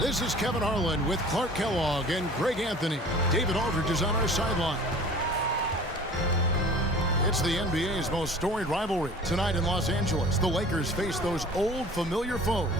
This is Kevin Harlan with Clark Kellogg and Greg Anthony. David Aldridge is on our sideline. It's the NBA's most storied rivalry. Tonight in Los Angeles, the Lakers face those old familiar foes,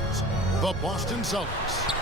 the Boston Celtics.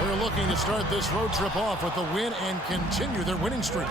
They're looking to start this road trip off with a win and continue their winning streak.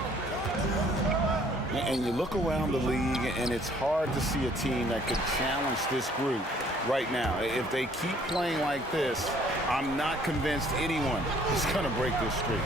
And you look around the league, and it's hard to see a team that could challenge this group right now. If they keep playing like this, I'm not convinced anyone is going to break this streak.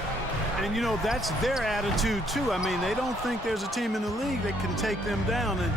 And, you know, that's their attitude, too. I mean, they don't think there's a team in the league that can take them down, and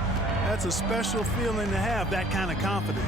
that's a special feeling to have, that kind of confidence.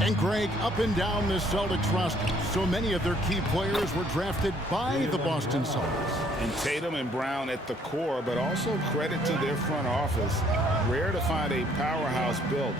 And, Greg, up and down the Celtics roster, so many of their key players were drafted by the Boston Celtics. And Tatum and Brown at the core, but also credit to their front office. Rare to find a powerhouse built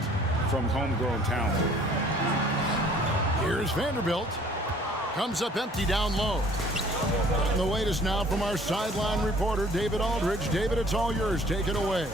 from homegrown talent. Here's Vanderbilt. Comes up empty down low. And the wait is now from our sideline reporter, David Aldridge. David, it's all yours. Take it away.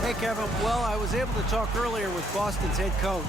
Hey, Kevin. Well, I was able to talk earlier with Boston's head coach.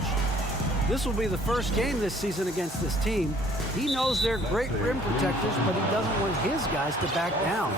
This will be the first game this season against this team. He knows they're great rim protectors, but he doesn't want his guys to back down.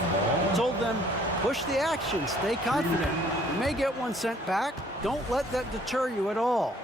He told them, push the action, stay confident. You may get one sent back. Don't let that deter you at all.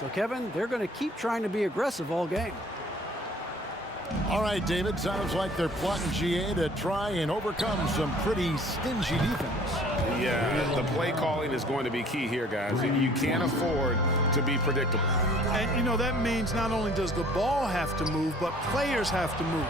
So, Kevin, they're going to keep trying to be aggressive all game. All right, David, sounds like they're plotting GA to try and overcome some pretty stingy defense. Yeah, the play calling is going to be key here, guys. You can't afford to be predictable. And, you know, that means not only does the ball have to move, but players have to move.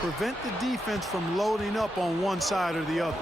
Prevent the defense from loading up on one side or the other.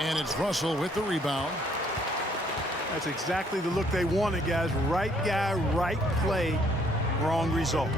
And it's Russell with the rebound. That's exactly the look they wanted, guys. Right guy, right play, wrong result.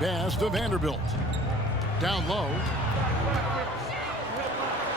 Pass to Vanderbilt. Down low.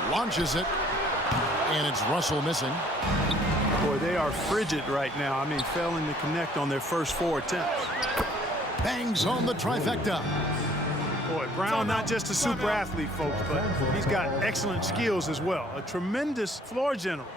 Launches it. And it's Russell missing. Boy, they are frigid right now. I mean, failing to connect on their first 4 attempts. Bangs on the trifecta. Boy, Brown not just a super athlete, folks, but he's got excellent skills as well. A tremendous floor general.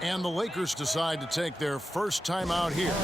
And the Lakers decide to take their first time out here.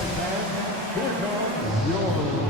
Here comes your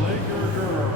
Laker girl.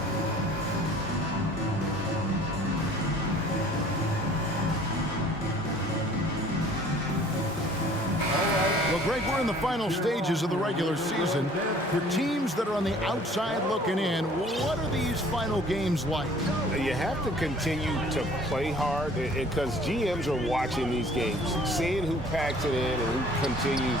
Greg, we're in the final stages of the regular season. For teams that are on the outside looking in, what are these final games like? You have to continue to play hard because GMs are watching these games, seeing who packs it in and who continues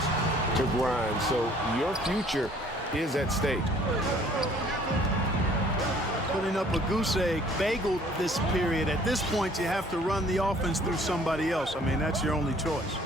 to grind. So your future is at stake. Putting up a goose egg bagel this period. At this point, you have to run the offense through somebody else. I mean, that's your only choice.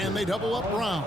And they double up Brown.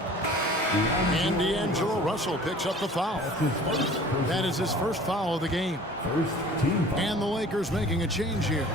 And D'Angelo Russell picks up the foul. That is his first foul of the game. And the Lakers making a change here.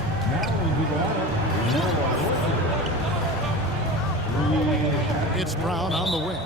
It's Brown on the wing.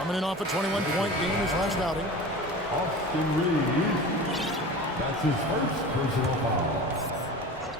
Coming in off a 21-point game his last outing. Austin Reeves. That's his first personal foul.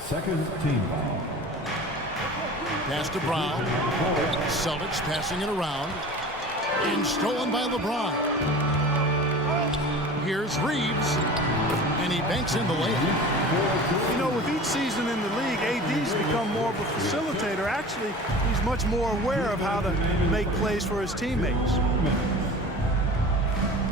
Second team foul. Pass to Brown. Celtics passing it around. And stolen by LeBron. Here's Reeves. And he banks in the layup. You know, with each season in the league, AD's become more of a facilitator. Actually, he's much more aware of how to make plays for his teammates.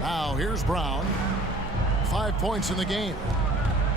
Now here's Brown. 5 points in the game.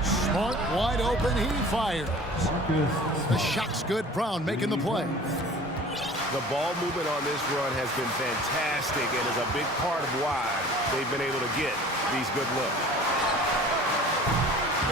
Smart, wide open, he fires. The shot's good. Brown making the play. The ball movement on this run has been fantastic and is a big part of why they've been able to get these good looks.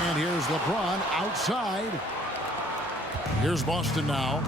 And here's LeBron outside. Here's Boston now.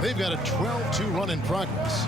They've got a 12-2 run in progress.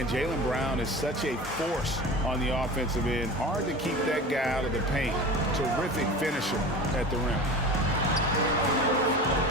And Jaylen Brown is such a force on the offensive end. Hard to keep that guy out of the paint. Terrific finisher at the rim.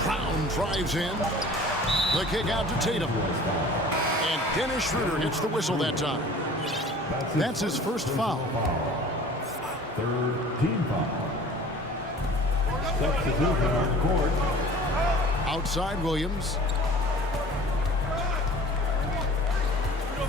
Brown drives in. The kick out to Tatum. And Dennis Schroeder gets the whistle that time. That's his first foul. Third team foul. Substitution on court. Outside Williams.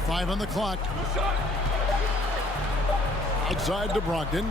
5 on the clock. Outside to Brogdon.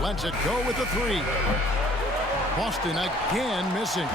Lets it go with the 3. Boston again missing.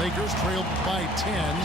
Lakers trail by 10.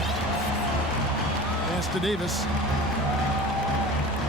Pass to Davis.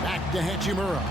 Back to Hachimura.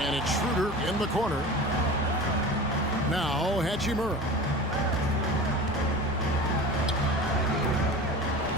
And it's Schroeder in the corner. Now Hachimura.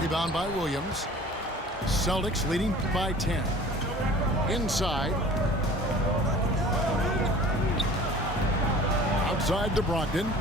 Rebound by Williams. Celtics leading by 10. Inside. Outside to Brogdon.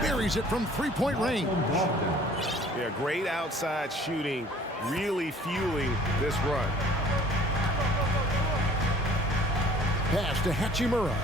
Buries it from three-point range. Yeah, great outside shooting, really fueling this run. Pass to Hachimura.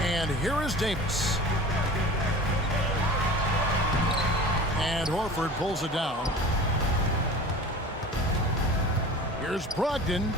And here is Davis. And Horford pulls it down. Here's Brogdon.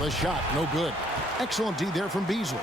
The shot, no good. Excellent D there from Beasley.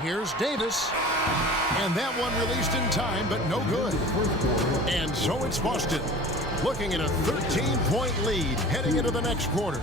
Here's Davis. And that one released in time, but no good. And so it's Boston, looking at a 13-point lead heading into the next quarter.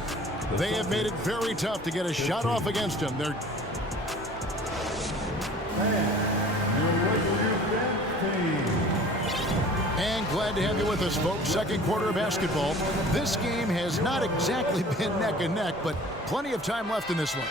They have made it very tough to get a shot off against them. They're And glad to have you with us, folks. Second quarter of basketball. This game has not exactly been neck and neck, but plenty of time left in this one.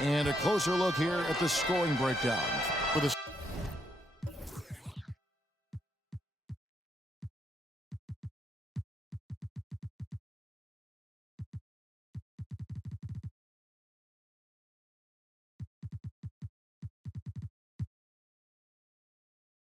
And a closer look here at the scoring breakdown for the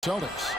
Celtics.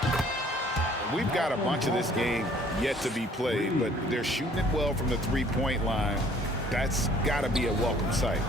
We've got a bunch of this game yet to be played, but they're shooting it well from the three-point line. That's got to be a welcome sight.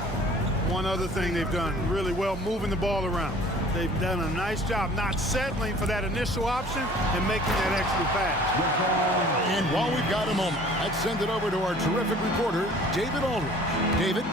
One other thing they've done really well, moving the ball around. They've done a nice job not settling for that initial option and making that extra pass. And while we've got a moment, let's send it over to our terrific reporter, David Aldridge. David?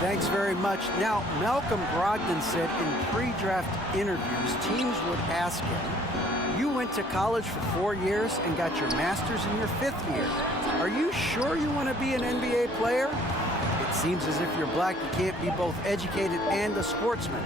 Thanks very much. Now, Malcolm Brogdon said in pre-draft interviews, teams would ask him, you went to college for 4 years and got your master's in your 5th year. Are you sure you want to be an NBA player? It seems as if you're black, you can't be both educated and a sportsman.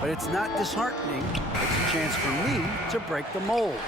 But it's not disheartening. It's a chance for me to break the mold.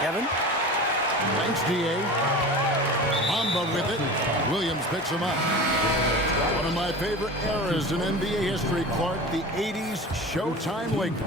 Kevin? Thanks, D.A. Mamba with it. Williams picks him up. One of my favorite eras in NBA history, Clark, the 80s Showtime Lakers.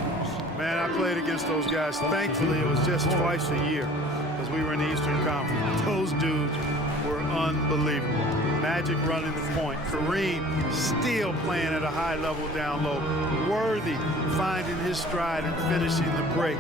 Man, I played against those guys. Thankfully, it was just twice a year because we were in the Eastern Conference. Those dudes were unbelievable. Magic running the point. Kareem still playing at a high level down low. Worthy finding his stride and finishing the break.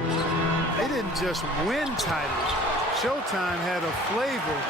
They didn't just win titles. Showtime had a flavor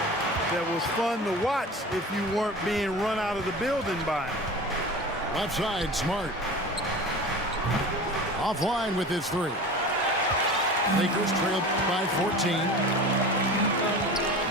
that was fun to watch if you weren't being run out of the building by him. Left side, Smart. Offline with his 3. Lakers trailed by 14.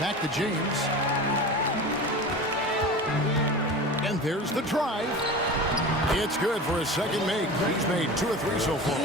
Back to James. And there's the drive. It's good for his second make. He's made 2 or 3 so far.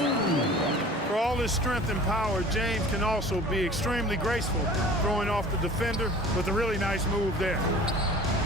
For all his strength and power, James can also be extremely graceful, throwing off the defender with a really nice move there.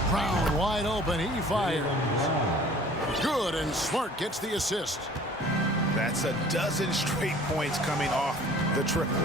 Brown wide open. He fires. Good, and Smart gets the assist. That's a dozen straight points coming off the triple.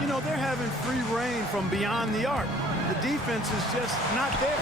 You know, they're having free reign from beyond the arc. The defense is just not there.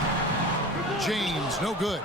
James, no good.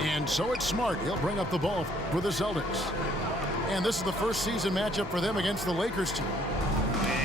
And so it's Smart. He'll bring up the ball for the Celtics. And this is the first season matchup for them against the Lakers team.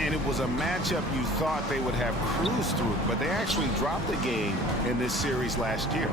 And it was a matchup you thought they would have cruised through, but they actually dropped the game in this series last year.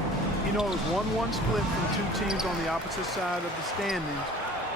You know, it was 1-1 split from 2 teams on the opposite side of the standings.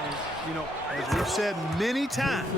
And, you know, as we've said many times,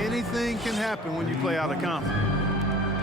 anything happen when you play out of confidence.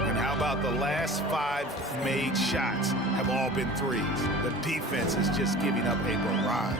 And how about the last 5 made shots have all been threes? The defense is just giving up a barrage.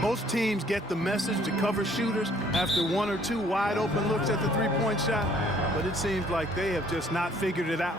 Most teams get the message to cover shooters after 1 or 2 wide open looks at the three-point shot, but it seems like they have just not figured it out.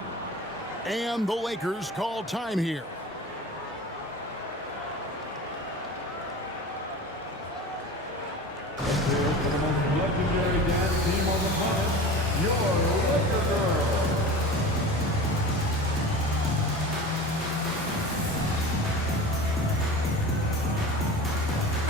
And the Lakers call time here. For the most legendary dance team on the planet, your Laker Girls.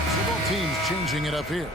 So both teams changing it up here.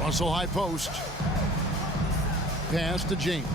Russell high post. Pass to James.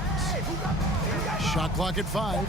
Shot clock at 5.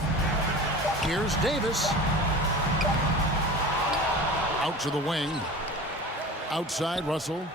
Here's Davis. Out to the wing. Outside Russell.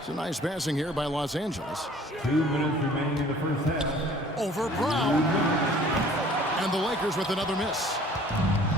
It's a nice passing here by Los Angeles. 2 minutes remaining in the first half. Over Brown. And the Lakers with another miss.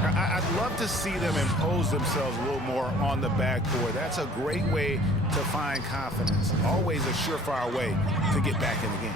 I'd love to see them impose themselves a little more on the backboard. That's a great way to find confidence. Always a surefire way to get back in the game.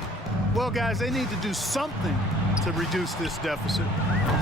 Well, guys, they need to do something to reduce this deficit.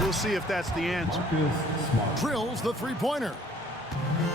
We'll see if that's the answer. Marcus Smart. Drills the three-pointer.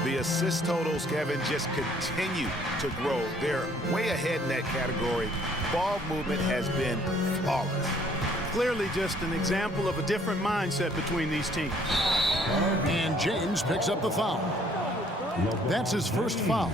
The assist totals, Kevin, just continue to grow. They're way ahead in that category. Ball movement has been flawless. Clearly just an example of a different mindset between these teams. And James picks up the foul. That's his first foul.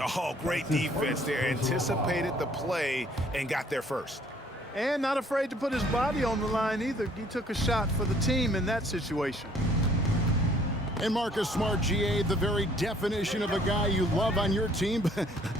Oh, great defense there. Anticipated the play and got there first. And not afraid to put his body on the line either. He took a shot for the team in that situation. And Marcus Smart, GA, the very definition of a guy you love on your team,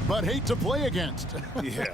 but hate to play against. Yeah,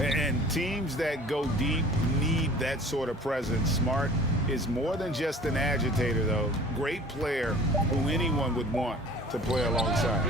and teams that go deep need that sort of presence. Smart is more than just an agitator, though. Great player who anyone would want to play alongside.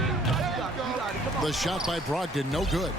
The shot by Brogdon, no good.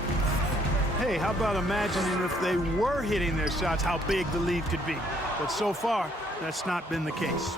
Hey, how about imagining if they were hitting their shots, how big the lead could be. But so far, that's not been the case.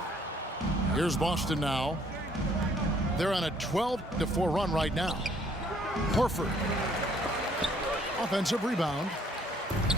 Here's Boston now. They're on a 12-4 run right now. Horford. Offensive rebound.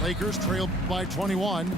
Lakers trail by 21.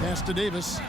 Pass to Davis.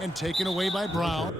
And taken away by Brown.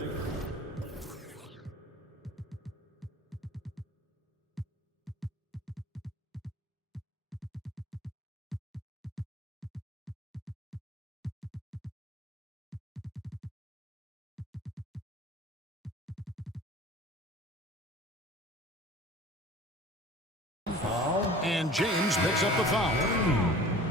And James picks up the foul.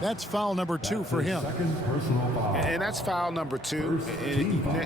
That's foul number 2 for him. Second personal foul. And that's foul number 2.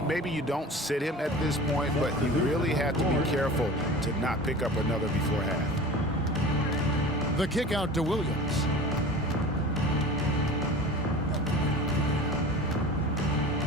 Maybe you don't sit him at this point, but you really have to be careful to not pick up another before half. The kick out to Williams.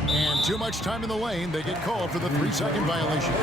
And too much time in the lane. They get called for the 3-second violation.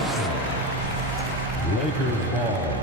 Lakers ball.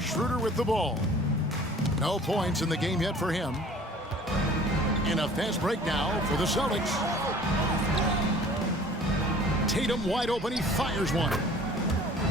Schroeder with the ball. No points in the game yet for him. In a fast break now for the Celtics. Tatum wide open. He fires one.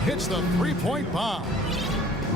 Hits the three-point bomb.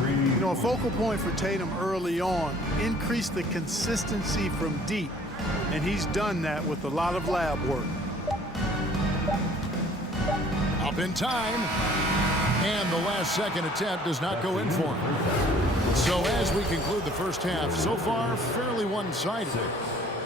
You know, a focal point for Tatum early on, increase the consistency from deep. And he's done that with a lot of lab work. Up in time. And the last second attempt does not go in for him. So as we conclude the first half, so far fairly one-sided.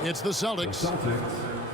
It's the Celtics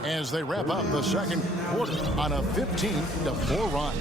as they wrap up the second quarter on a 15-4 run.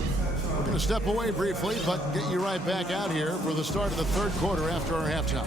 We're going to step away briefly, but get you right back out here for the start of the third quarter after our halftime.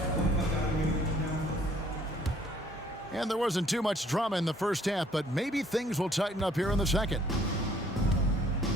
And there wasn't too much drama in the first half, but maybe things will tighten up here in the second.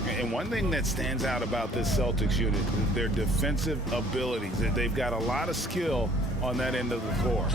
And one thing that stands out about this Celtics unit is their defensive abilities. They've got a lot of skill on that end of the floor.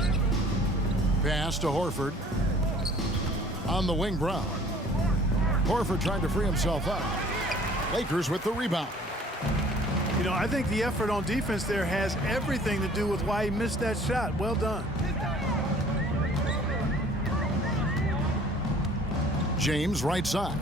Pass to Horford. On the wing, Brown. Horford trying to free himself up. Lakers with the rebound. You know, I think the effort on defense there has everything to do with why he missed that shot. Well done. James right side.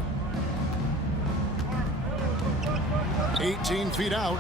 18 feet out.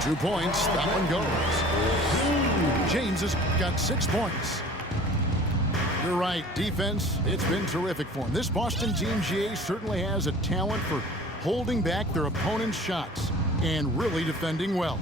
2 points. That one goes. James has got 6 points. You're right. Defense, it's been terrific for him. This Boston team, GA, certainly has a talent for holding back their opponent's shots and really defending well.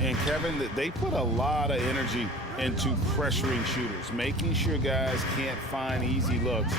And Kevin, they put a lot of energy into pressuring shooters, making sure guys can't find easy looks.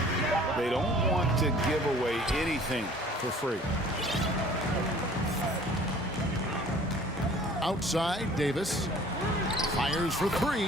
They don't want to give away anything for free. Outside, Davis fires for 3.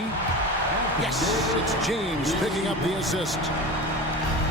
Yes, it's James picking up the assist.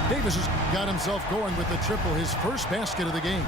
Davis has got himself going with the triple, his first basket of the game.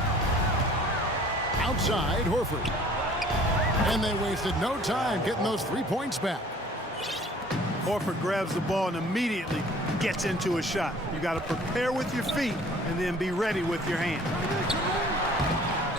Outside, Horford. And they wasted no time getting those 3 points back. Horford grabs the ball and immediately gets into a shot. You got to prepare with your feet and then be ready with your hand.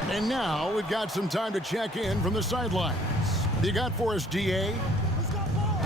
And now we've got some time to check in from the sidelines. You got for us, DA?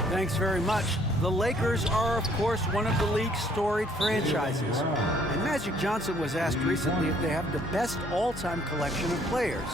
Thanks very much. The Lakers are, of course, one of the league's storied franchises. And Magic Johnson was asked recently if they have the best all-time collection of players.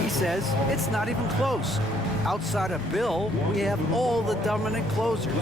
He says it's not even close. Outside of Bill, we have all the dominant closers.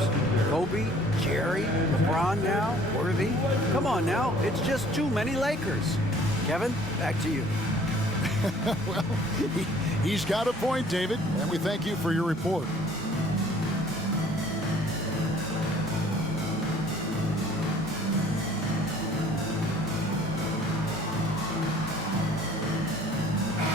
Kobe, Jerry, LeBron now, Worthy. Come on now, it's just too many Lakers. Kevin, back to you. Well, he's got a point, David, and we thank you for your report.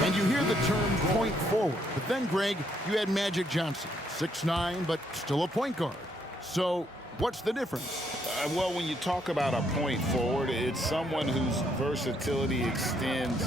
And you hear the term point forward. But then, Greg, you had Magic Johnson, 6'9", but still a point guard. So what's the difference? Well, when you talk about a point forward, it's someone whose versatility extends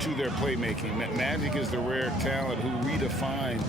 to their playmaking. Magic is the rare talent who redefined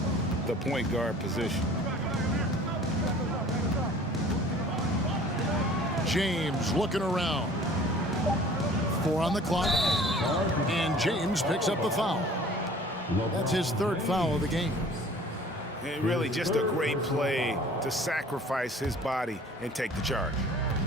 the point guard position. James looking around. 4 on the clock. And James picks up the foul. That's his 3rd foul of the game. And really just a great play to sacrifice his body and take the charge.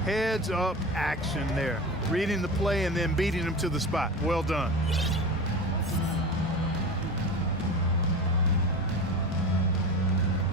Heads up action there. Reading the play and then beating him to the spot. Well done.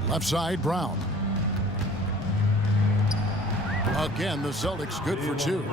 Left side, Brown. Again, the Celtics good for 2.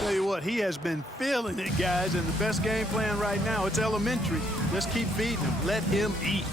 Tell you what, he has been feeling it, guys, and the best game plan right now, it's elementary. Let's keep feeding him. Let him eat.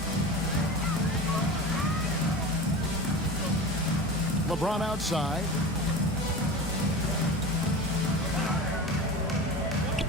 LeBron outside.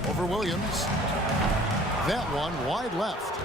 Over Williams. That one wide left.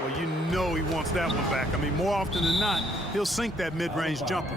Well, you know he wants that one back. I mean, more often than not, he'll sink that mid-range jumper.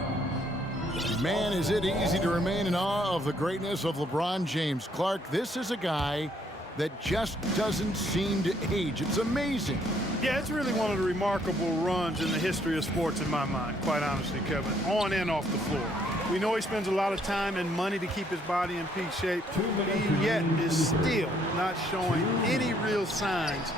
Man, is it easy to remain in awe of the greatness of LeBron James. Clark, this is a guy that just doesn't seem to age. It's amazing. Yeah, it's really one of the remarkable runs in the history of sports in my mind, quite honestly, Kevin, on and off the floor. We know he spends a lot of time and money to keep his body in peak shape. He yet is still not showing any real signs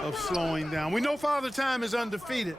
of slowing down. We know Father Time is undefeated,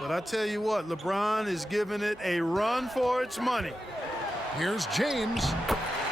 but I tell you what, LeBron is giving it a run for its money. Here's James.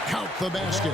Count the basket.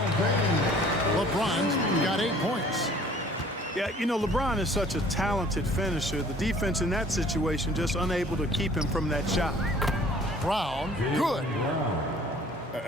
LeBron's got 8 points. Yeah, you know, LeBron is such a talented finisher. The defense in that situation just unable to keep him from that shot. Brown, good.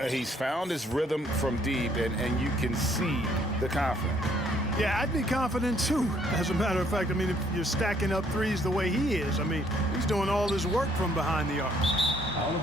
He's found his rhythm from deep, and you can see the confidence. Yeah, I'd be confident too. As a matter of fact, I mean, if you're stacking up threes the way he is, I mean, he's doing all this work from behind the arc.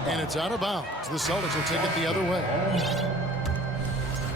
And it's out of bounds. The Celtics will take it the other way.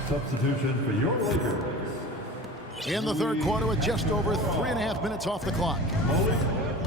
Substitution for your Lakers. In the 3rd quarter with just over 3.5 minutes off the clock.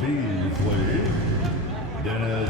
Beasley. Dennis.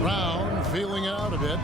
Brown feeling it out a bit.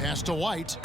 Pass to White.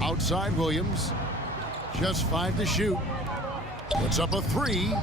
Outside Williams. Just 5 to shoot. Puts up a 3.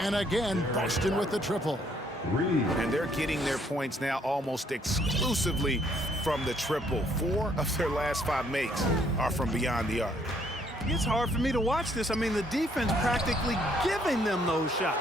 And again, Boston with the triple. And they're getting their points now almost exclusively from the triple. 4 of their last 5 makes are from beyond the arc. It's hard for me to watch this. I mean, the defense practically giving them those shots.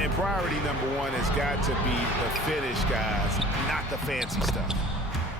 And priority number one has got to be the finish, guys, not the fancy stuff.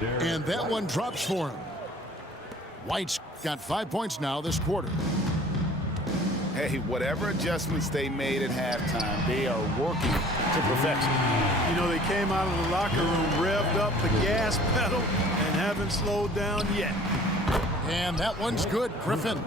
And that one drops for him. White's got 5 points now this quarter. Hey, whatever adjustments they made at halftime, they are working to perfection. You know, they came out of the locker room, revved up the gas pedal, and haven't slowed down yet. And that one's good, Griffin.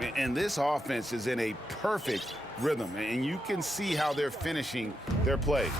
And this offense is in a perfect rhythm, and you can see how they're finishing their play.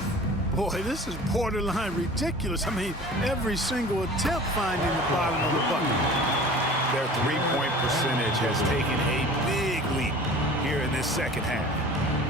Boy, this is borderline ridiculous. I mean, every single attempt finding the bottom of the bucket. Their three-point percentage has taken a big leap here in this second half.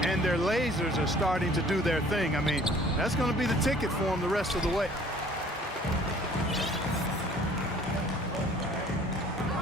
And their lasers are starting to do their thing. I mean, that's going to be the ticket for them the rest of the way.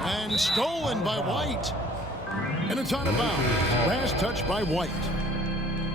And stolen by White. And it's out of bounds. Last touch by White.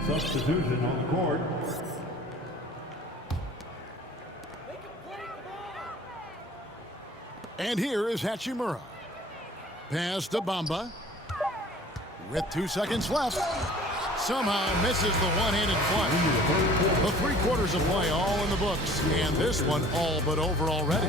Substitution on the court. And here is Hachimura. Pass to Bamba. With 2 seconds left. Somehow misses the one-handed flush. The 3 quarters of play all in the books. And this one all but over already.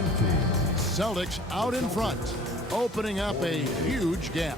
Celtics out in front. Opening up a huge gap.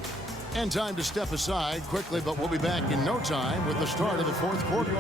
And time to step aside quickly, but we'll be back in no time with the start of the 4th quarter.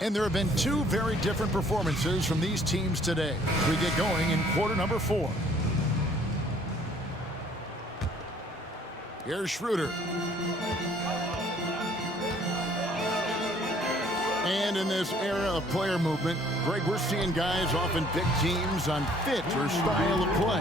And there have been 2 very different performances from these teams today. We get going in quarter number 4. Here's Schroeder. And in this era of player movement, Greg, we're seeing guys often pick teams on fit or style of play.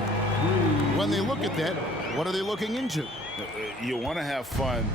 When they look at that, what are they looking into? You want to have fun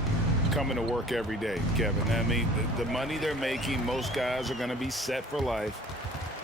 coming to work every day, Kevin. I mean, the money they're making, most guys are going to be set for life.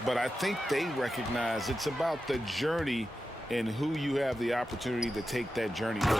But I think they recognize it's about the journey and who you have the opportunity to take that journey with.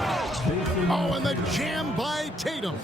Oh, and the jam by Tatum.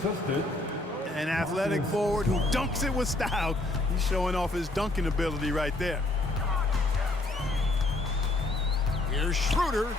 An athletic forward who dunks it with style. He's showing off his dunking ability right there. Here's Schroeder.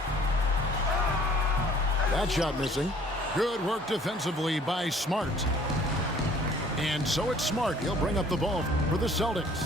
That shot missing. Good work defensively by Smart. And so it's Smart. He'll bring up the ball for the Celtics.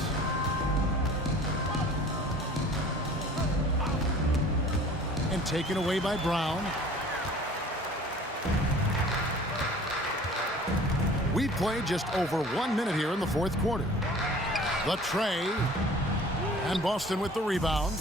And taken away by Brown. We played just over 1 minute here in the 4th quarter. The tray. And Boston with the rebound.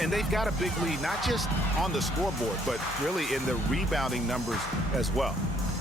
And they've got a big lead, not just on the scoreboard, but really in the rebounding numbers as well.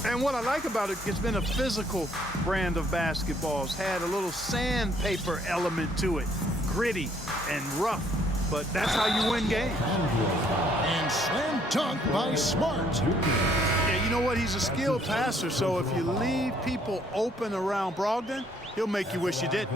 And what I like about it, it's been a physical brand of basketball. It's had a little sandpaper element to it. Gritty and rough. But that's how you win games. And slam dunk by Smart. Yeah, you know what? He's a skilled passer, so if you leave people open around Brogdon, he'll make you wish you did.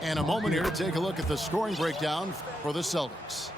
And a moment here to take a look at the scoring breakdown for the Celtics.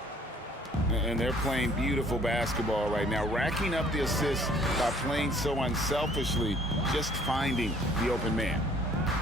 And they're playing beautiful basketball right now, racking up the assists by playing so unselfishly, just finding the open man.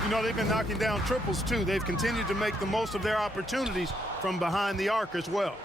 You know, they've been knocking down triples, too. They've continued to make the most of their opportunities from behind the arc as well.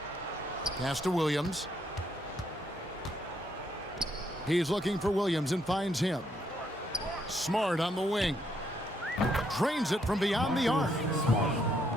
Pass to Williams. He's looking for Williams and finds him. Smart on the wing. Drains it from beyond the arc.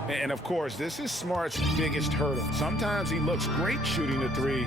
And, of course, this is Smart's biggest hurdle. Sometimes he looks great shooting the three.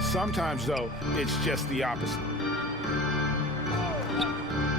Sometimes, though, it's just the opposite.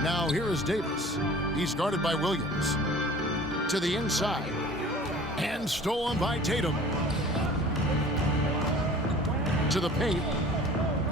Now here is Davis. He's guarded by Williams. To the inside. And stolen by Tatum. To the paint.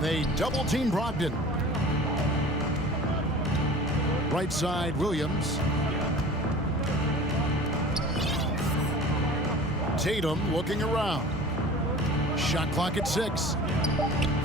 They double-team Brogdon. Right side, Williams. Tatum looking around. Shot clock at 6.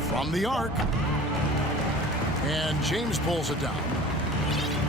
From the arc. And James pulls it down.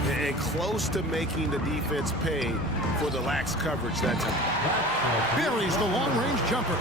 And close to making the defense pay for the lax coverage that time. Buries the long-range jumper.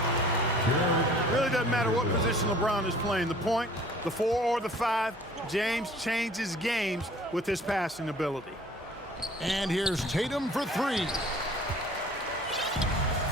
Really doesn't matter what position LeBron is playing. The point, the 4 or the 5, James changes games with his passing ability. And here's Tatum for 3.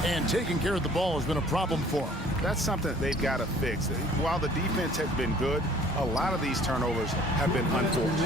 And taking care of the ball has been a problem for him. That's something they've got to fix. While the defense has been good, a lot of these turnovers have been unfortunate.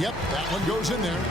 Yep, that one goes in there.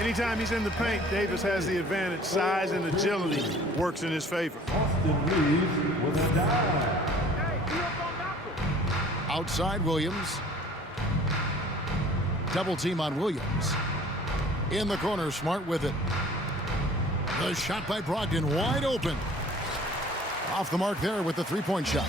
Anytime he's in the paint, Davis has the advantage. Size and agility works in his favor. Boston leads with a dive. Outside Williams. Double team on Williams. In the corner, Smart with it. The shot by Brogdon, wide open. Off the mark there with the three-point shot.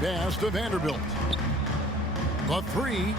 Pass to Vanderbilt. The three.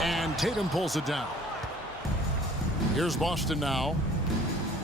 And Tatum pulls it down. Here's Boston now.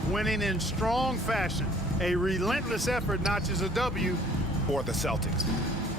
Winning in strong fashion. A relentless effort notches a W. For the Celtics.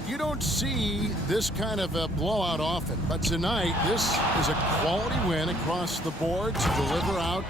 You don't see this kind of a blowout often, but tonight this is a quality win across the board to deliver out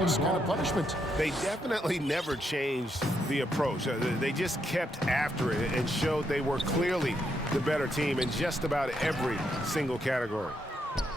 this kind of punishment. They definitely never changed the approach. They just kept after it and showed they were clearly the better team in just about every single category.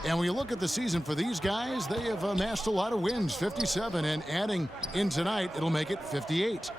And when you look at the season for these guys, they have amassed a lot of wins, 57, and adding in tonight, it'll make it 58.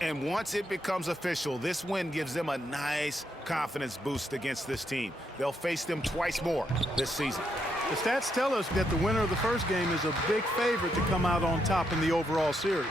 And once it becomes official, this win gives them a nice confidence boost against this team. They'll face them twice more this season. The stats tell us that the winner of the first game is a big favorite to come out on top in the overall series.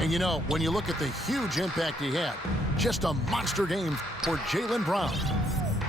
And you know, when you look at the huge impact he had, just a monster game for Jaylen Brown.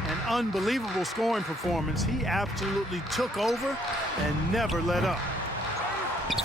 An unbelievable scoring performance. He absolutely took over and never let up.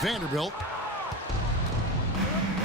Vanderbilt.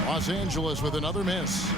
Los Angeles with another miss.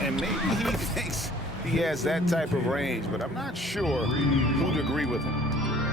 And maybe he thinks he has that type of range, but I'm not sure who'd agree with him.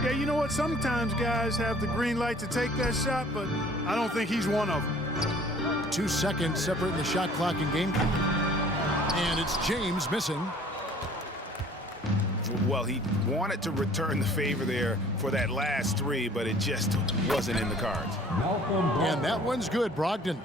Yeah, you know what? Sometimes guys have the green light to take that shot, but I don't think he's one of them. 2 seconds separating the shot clock and game clock. And it's James missing. Well, he wanted to return the favor there for that last three, but it just wasn't in the cards. And that one's good, Brogdon.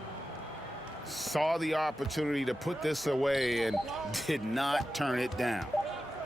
Saw the opportunity to put this away and did not turn it down.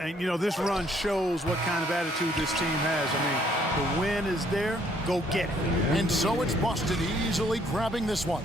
And, you know, this run shows what kind of attitude this team has. I mean, the win is there. Go get it. And so it's Boston easily grabbing this one.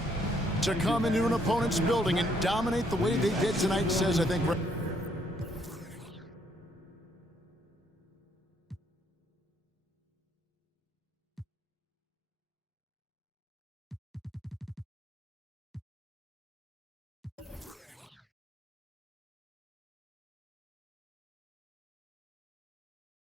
To come into an opponent's building and dominate the way they did tonight says, I think,